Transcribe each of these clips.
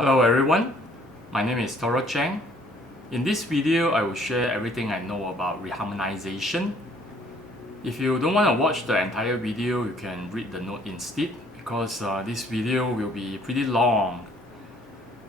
Hello everyone, my name is Toro Cheng. In this video, I will share everything I know about reharmonization. If you don't want to watch the entire video, you can read the note instead because this video will be pretty long.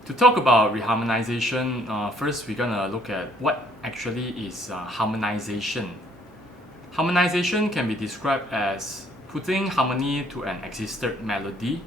To talk about reharmonization, first we're gonna look at what actually is harmonization. Harmonization can be described as putting harmony to an existing melody.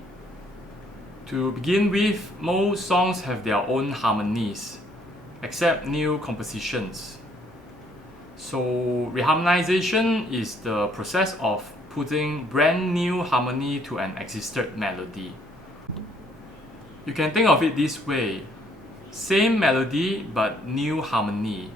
To begin with, most songs have their own harmonies, except new compositions. So reharmonization is the process of putting brand new harmony to an existing melody. You can think of it this way: same melody but new harmony.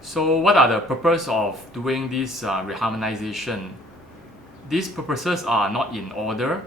So what are the purpose of doing this reharmonization? These purposes are not in order.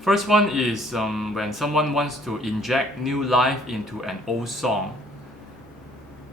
First one is when someone wants to inject new life into an old song.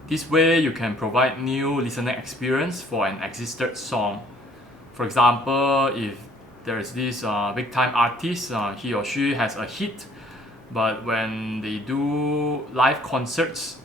This way you can provide new listening experience for an existing song. For example, if there is this big time artist, he or she has a hit, but when they do live concerts,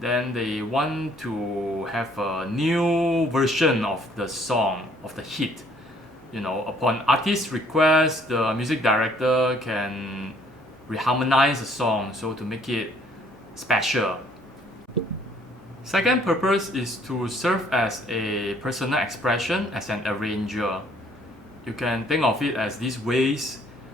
then they want to have a new version of the song, of the hit. Upon artist's request, the music director can reharmonize the song so to make it special. Second purpose is to serve as a personal expression as an arranger. You can think of it as these ways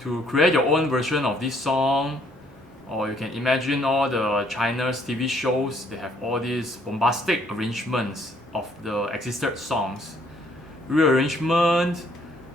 to create your own version of this song, or you can imagine all the China's TV shows, they have all these bombastic arrangements of the existing songs. Rearrangement,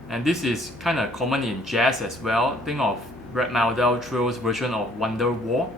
and this is kind of common in jazz as well. Think of Brad Mehldau Trio's version of Wonderwall.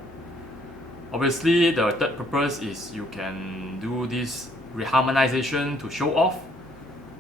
Obviously, the third purpose is you can do this reharmonization to show off,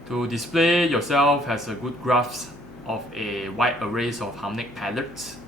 to display yourself as a good grasp of a wide array of harmonic palettes.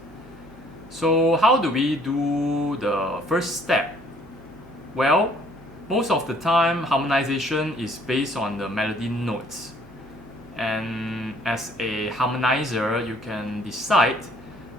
So how do we do the first step? Well, most of the time, harmonization is based on the melody notes. And as a harmonizer, you can decide,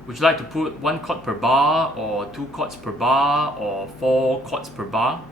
would you like to put 1 chord per bar, or 2 chords per bar, or 4 chords per bar?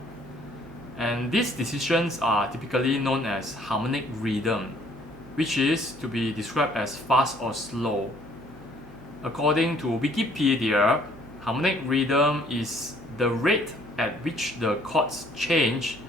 And these decisions are typically known as harmonic rhythm, which is to be described as fast or slow. According to Wikipedia, harmonic rhythm is the rate at which the chords change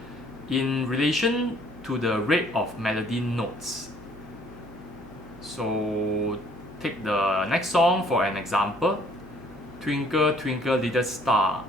in relation to the rate of melody notes. So take the next song for an example, Twinkle Twinkle Little Star.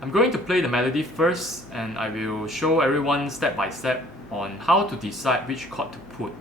I'm going to play the melody first, and I will show everyone step by step on how to decide which chord to put.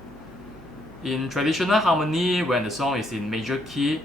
In traditional harmony, when the song is in major key,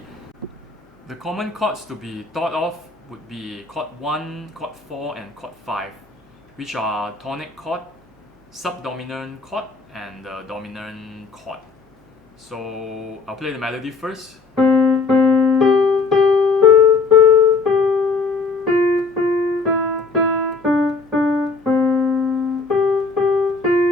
the common chords to be thought of would be chord 1, chord 4, and chord 5, which are tonic chord, subdominant chord, and the dominant chord. So I'll play the melody first.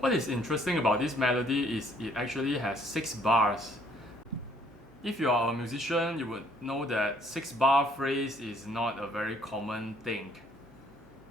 What is interesting about this melody is it actually has 6 bars. If you are a musician, you would know that 6-bar phrase is not a very common thing.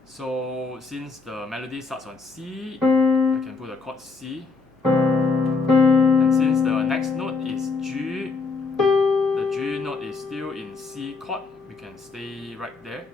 So since the melody starts on C, I can put a chord C. And since the next note is G, the G note is still in C chord, we can stay right there.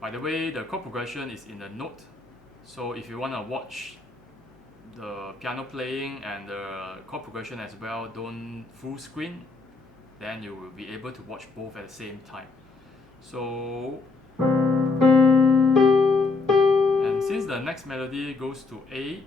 By the way, the chord progression is in the note. So if you want to watch the piano playing and the chord progression as well, don't full screen, then you will be able to watch both at the same time. So, and since the next melody goes to A,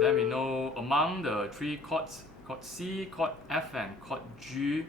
then we know among the 3 chords, chord C, chord F, and chord G,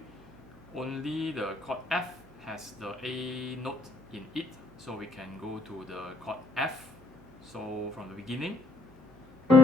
only the chord F has the A note in it, so we can go to the chord F. So from the beginning, and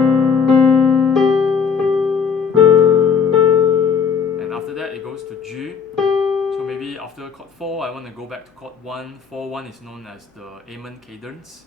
after that it goes to G. So maybe after chord 4, I want to go back to chord 1. 4-1 is known as the Amon cadence.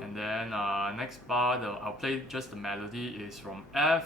And then next bar, I'll play just the melody, is from F,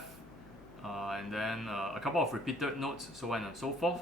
and then a couple of repeated notes, so on and so forth.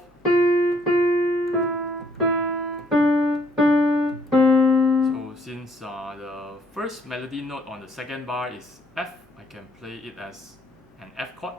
So since the first melody note on the second bar is F, I can play it as an F chord,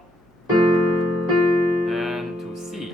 then to C.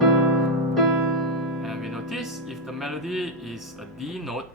And we notice if the melody is a D note,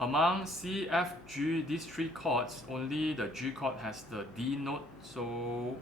among C, F, G, these three chords, only the G chord has the D note, so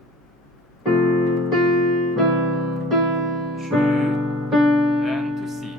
G, then to C.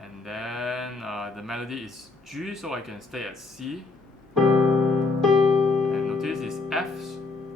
And then the melody is G, so I can stay at C. And notice it's F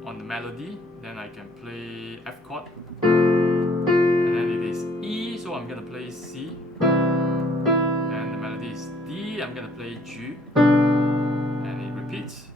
on the melody, then I can play F chord. And then it is E, so I'm gonna play C. And the melody is D, I'm gonna play G. And it repeats.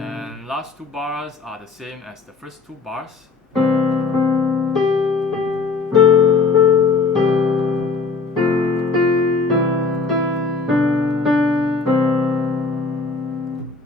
And last two bars are the same as the first two bars.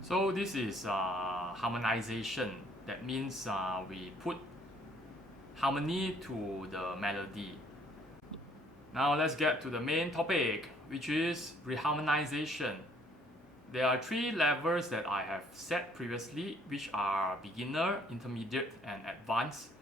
So this is harmonization. That means we put harmony to the melody. Now let's get to the main topic, which is reharmonization. There are three levels that I have set previously, which are beginner, intermediate, and advanced.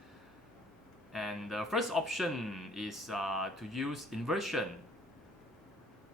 And the first option is to use inversion.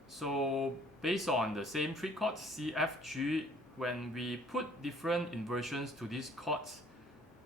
So based on the same three chords, C, F, G, when we put different inversions to these chords,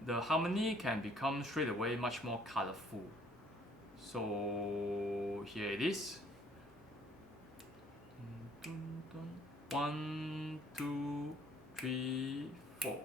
the harmony can become straight away much more colorful. So here it is. 1, 2, 3, 4.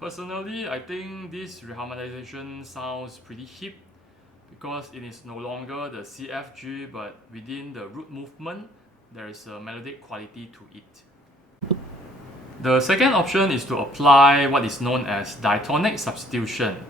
Personally, I think this reharmonization sounds pretty hip because it is no longer the CFG, but within the root movement, there is a melodic quality to it. The second option is to apply what is known as diatonic substitution.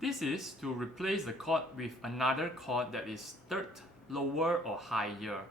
This is to replace the chord with another chord that is third, lower or higher.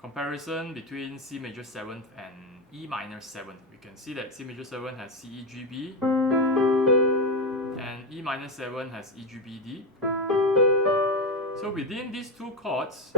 Comparison between C major 7th and E minor 7th. We can see that C major 7 has C, E, G, B, and E minor 7 has E, G, B, D. So within these two chords,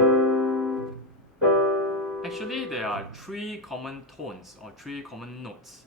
actually there are three common tones or three common notes.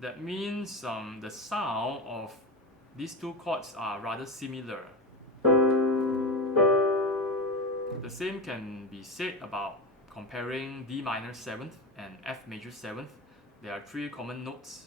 That means the sound of these two chords are rather similar. The same can be said about comparing D minor 7th and F major 7th. There are three common notes.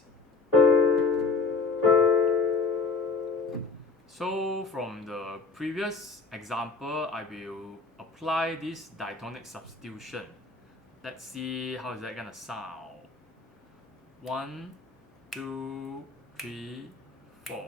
So from the previous example, I will apply this diatonic substitution. Let's see how is that gonna sound. 1, 2, 3, 4.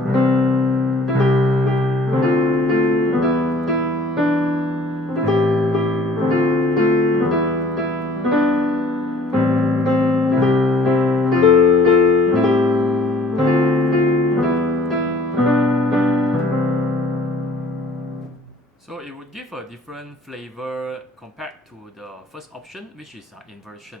So it would give a different flavor compared to the first option, which is inversion.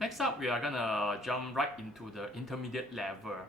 Next up, we are gonna jump right into the intermediate level.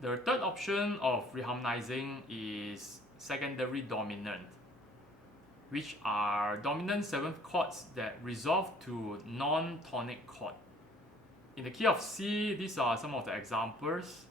The third option of reharmonizing is secondary dominant, which are dominant 7th chords that resolve to non-tonic chord. In the key of C, these are some of the examples.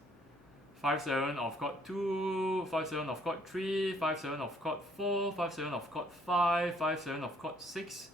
5/7 of chord 2, 5/7 of chord 3, 5/7 of chord 4, 5/7 of chord 5, 5/7 of chord 6.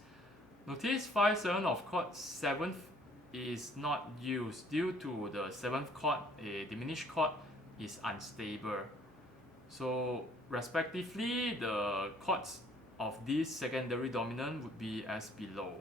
Notice 5/7 of chord 7th is not used due to the 7th chord, a diminished chord, is unstable. So respectively, the chords of this secondary dominant would be as below.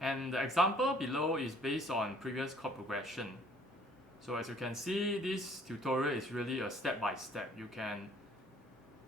And the example below is based on previous chord progression. So as you can see, this tutorial is really a step-by-step. You can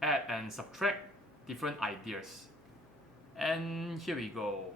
add and subtract different ideas. And here we go.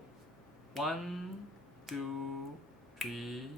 1, 2, 3,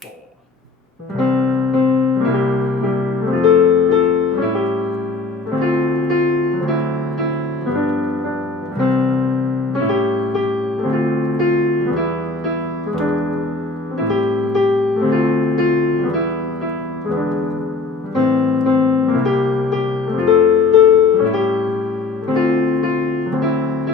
4.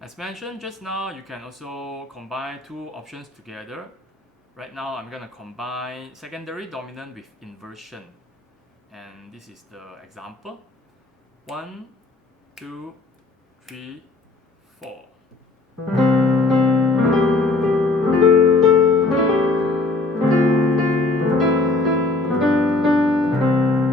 As mentioned just now, you can also combine two options together. Right now, I'm going to combine secondary dominant with inversion. And this is the example. 1, 2, 3, 4.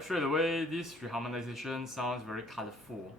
Straight away, this reharmonization sounds very colorful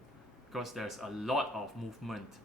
because there's a lot of movement.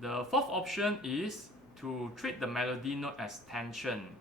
The fourth option is to treat the melody note as tension,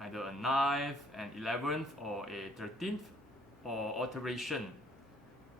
either a 9th, an 11th, or a 13th, or alteration.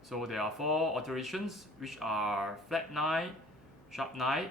So there are 4 alterations, which are flat 9, sharp 9,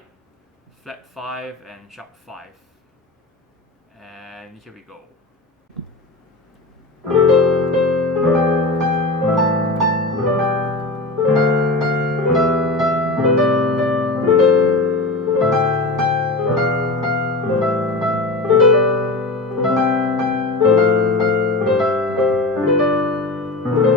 flat 5, and sharp 5. And here we go.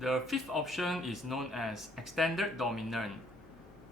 The fifth option is known as extended dominant.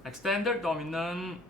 Extended dominant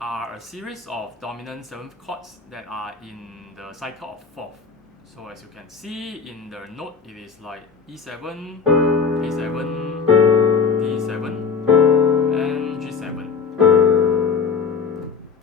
are a series of dominant 7th chords that are in the cycle of 4th. So as you can see in the note, it is like E7, A7, D7, and G7.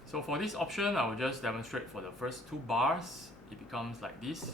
So for this option, I will just demonstrate for the first 2 bars. It becomes like this.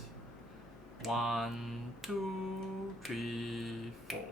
1, 2, 3, 4.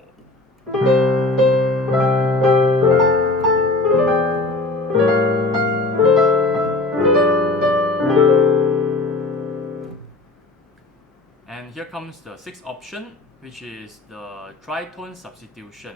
And here comes the 6th option, which is the tritone substitution.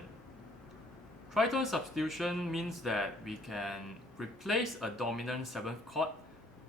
Tritone substitution means that we can replace a dominant 7th chord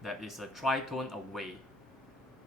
that is a tritone away.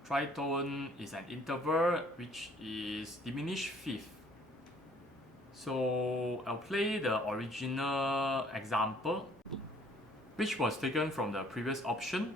Tritone is an interval which is diminished 5th. So I'll play the original example, which was taken from the previous option.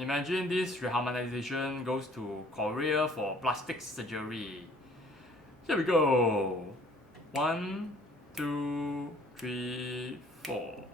Imagine this reharmonization goes to Korea for plastic surgery. Here we go. 1, 2, 3, 4.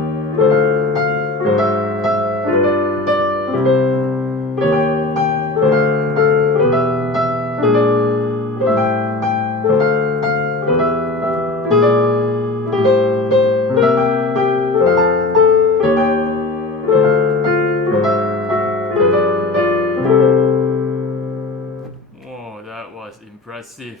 impressive.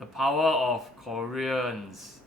The power of Koreans.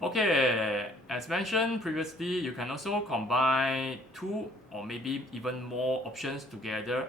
Okay, as mentioned previously, you can also combine 2 or maybe even more options together.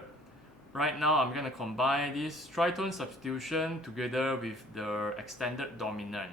Right now, I'm going to combine this tritone substitution together with the extended dominant.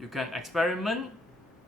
You can experiment,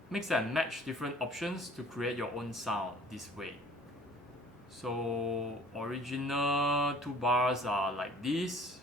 mix and match different options to create your own sound this way. So, original 2 bars are like this.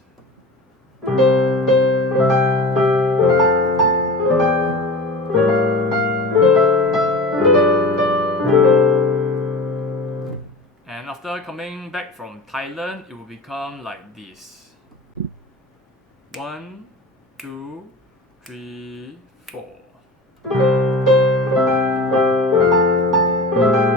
And after coming back from Thailand, it will become like this. 1, 2, 3, 4.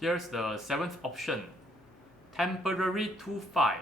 Here's the 7th option, temporary 2-5.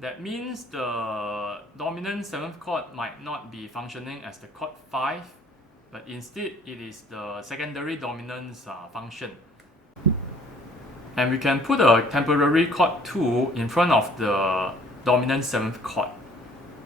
That means the dominant 7th chord might not be functioning as the chord 5, but instead it is the secondary dominant's function. And we can put a temporary chord 2 in front of the dominant 7th chord.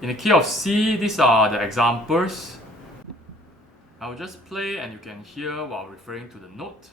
In the key of C, these are the examples. I will just play and you can hear while referring to the note.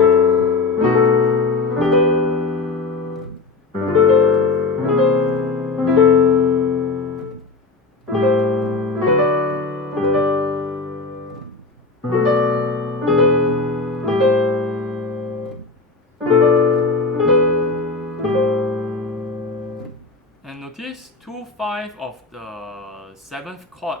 Notice 2-5 of the 7th chord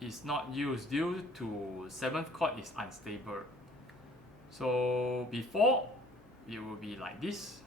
is not used due to 7th chord is unstable. So before, it will be like this.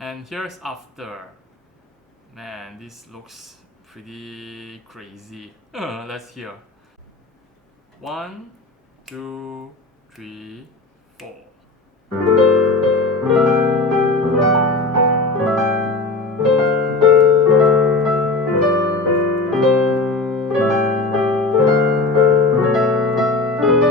And here's after. Man, this looks pretty crazy. Let's hear. 1, 2, 3, 4.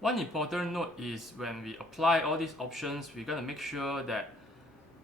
One important note is when we apply all these options, we're going to make sure that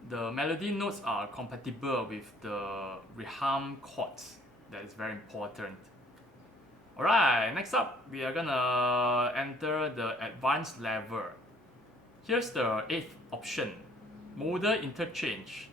the melody notes are compatible with the Reharm chords. That is very important. Alright, next up, we are going to enter the advanced level. Here's the 8th option, modal interchange.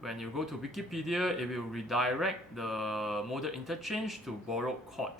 When you go to Wikipedia, it will redirect the modal interchange to borrowed chord.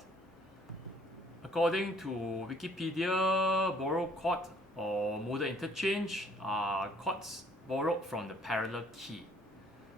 According to Wikipedia, borrowed chord or modal interchange are chords borrowed from the parallel key.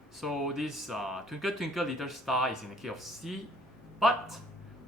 So this Twinkle Twinkle Little Star is in the key of C, but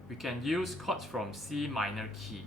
we can use chords from C minor key.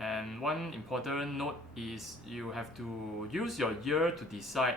And one important note is you have to use your ear to decide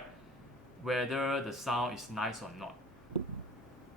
whether the sound is nice or not.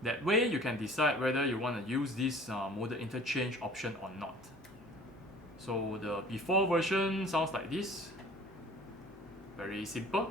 That way you can decide whether you want to use this modal interchange option or not. So the before version sounds like this. Very simple.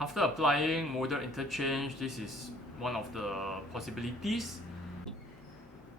After applying modal interchange, this is one of the possibilities.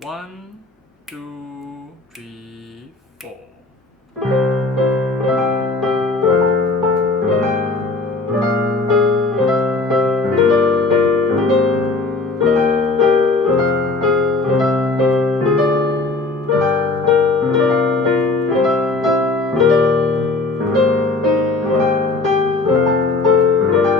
1, 2, 3, 4.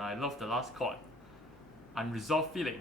I love the last chord. Unresolved feeling.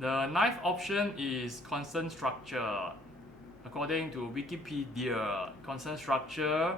The ninth option is constant structure. According to Wikipedia, constant structure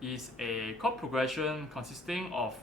is a chord progression consisting of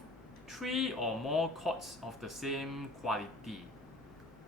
3 or more chords of the same quality.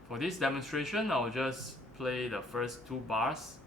For this demonstration, I'll just play the first 2 bars,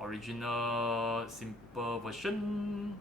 original simple version.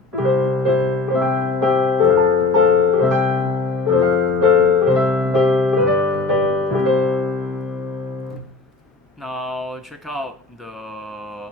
Now check out the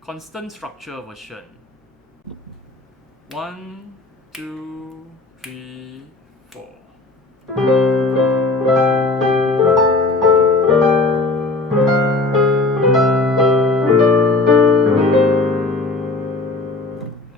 constant structure version. 1, 2, 3, 4.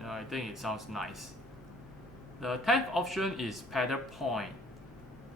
I think it sounds nice. The 10th option is pedal point.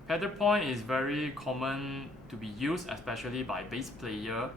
Pedal point is very common to be used, especially by bass player.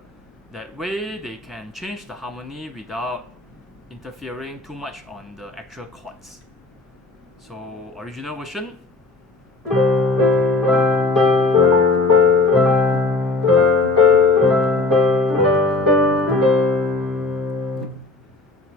That way they can change the harmony without interfering too much on the actual chords. So original version.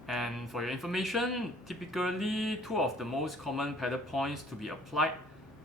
And for your information, typically 2 of the most common pedal points to be applied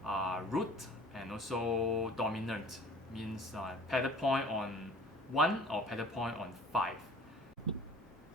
are root and also dominant, means pedal point on 1 or pedal point on 5.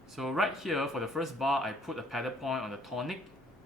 So right here for the first bar I put a pedal point on the tonic,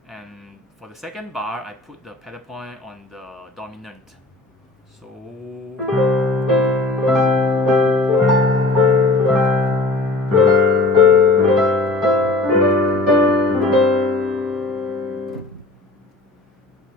and for the second bar I put the pedal point on the dominant. So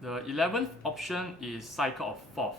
the 11th option is cycle of fourth.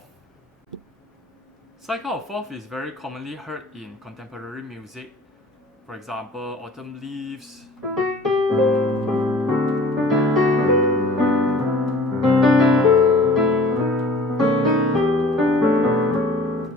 Cycle of fourth is very commonly heard in contemporary music. For example, Autumn Leaves,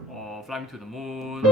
or Fly Me to the Moon.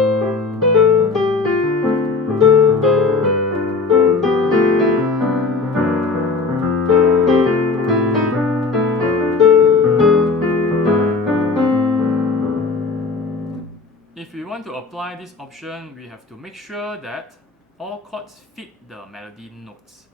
If we want to apply this option, we have to make sure that all chords fit the melody notes.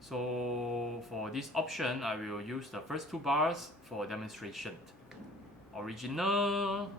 So for this option, I will use the first 2 bars for demonstration. Original.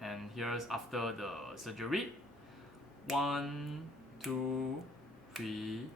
And here's after the surgery. 1, 2, 3,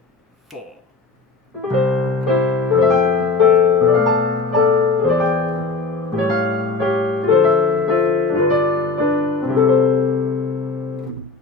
4.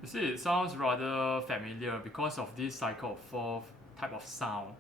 You see, it sounds rather familiar because of this cycle of fourth type of sound.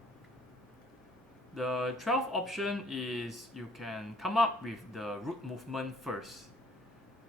The 12th option is you can come up with the root movement first.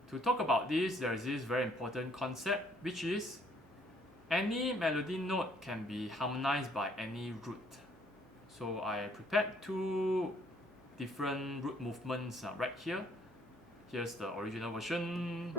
To talk about this, there is this very important concept, which is any melody note can be harmonized by any root. So I prepared 2 different root movements right here. Here's the original version.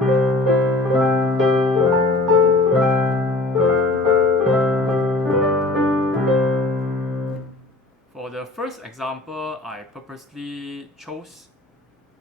For the first example, I purposely chose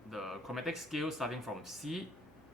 the chromatic scale starting from C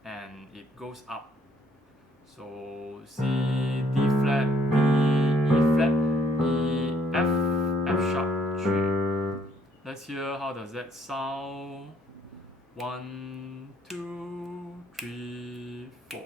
and it goes up. So C, D flat, D, E flat, E, F, F sharp, G. Let's hear how does that sound. 1, 2, 3, 4.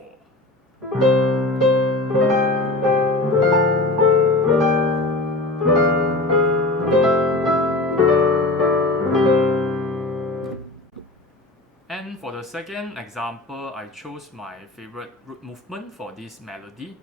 And for the second example, I chose my favorite root movement for this melody.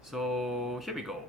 So here we go.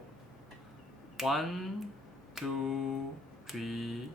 1, 2, 3,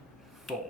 4.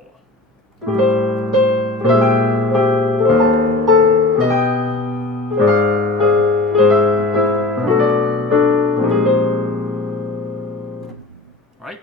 Right?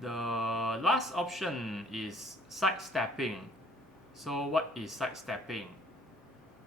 The last option is sidestepping. So what is sidestepping?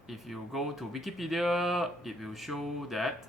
If you go to Wikipedia, it will show that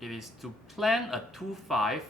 it is to plan a 2-5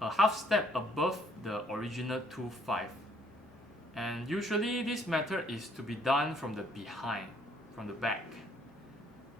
a half step above the original 2-5. And usually this method is to be done from the behind, from the back.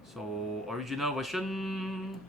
So original version.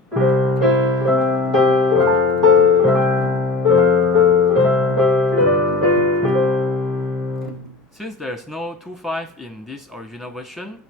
Since there's no 2-5 in this original version,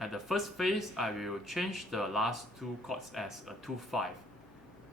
at the first phase I will change the last two chords as a 2-5.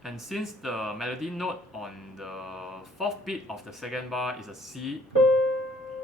And since the melody note on the 4th beat of the second bar is a C,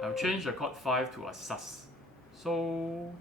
I'll change the chord 5 to a sus. So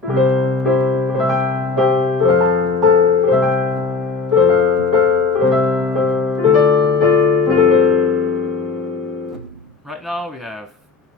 right now we have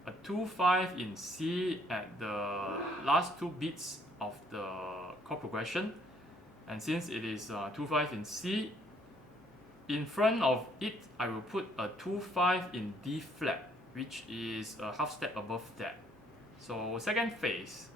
a 2-5 in C at the last two beats of the chord progression. And since it is 2-5 in C, in front of it I will put a 2-5 in D flat, which is a half step above that. So second phase,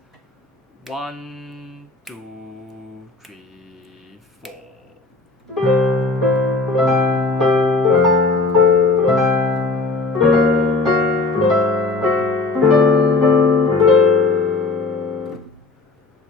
1, 2, 3, 4.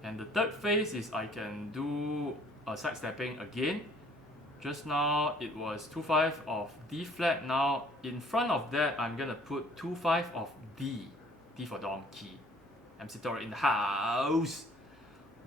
And the third phase is I can do a sidestepping again. Just now it was 2-5 of D flat. Now in front of that I'm gonna put 2-5 of D. D for donkey. MC Toro in the house.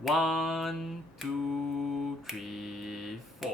1, 2, 3, 4.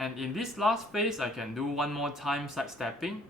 And in this last phase I can do one more time sidestepping.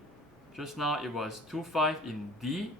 Just now it was 2-5 in D.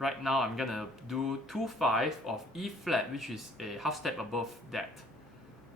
Right now I'm gonna do 2-5 of E flat, which is a half step above that.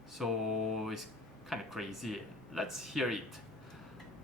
So it's kind of crazy. Let's hear it.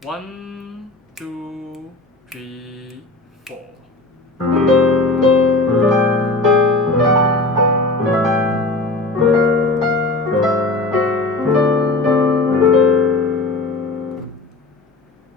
1, 2, 3, 4.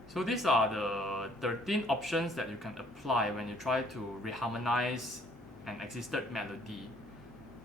So these are the 13 options that you can apply when you try to reharmonize an existed melody.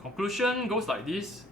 Conclusion goes like this.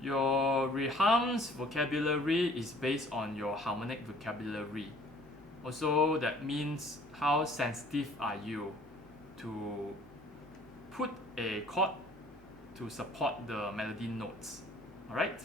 Your reharms vocabulary is based on your harmonic vocabulary. Also, that means how sensitive are you to put a chord to support the melody notes. Alright?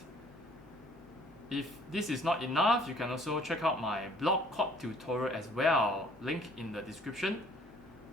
If this is not enough, you can also check out my blog chord tutorial as well, link in the description.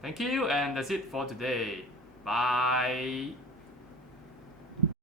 Thank you, and that's it for today. Bye!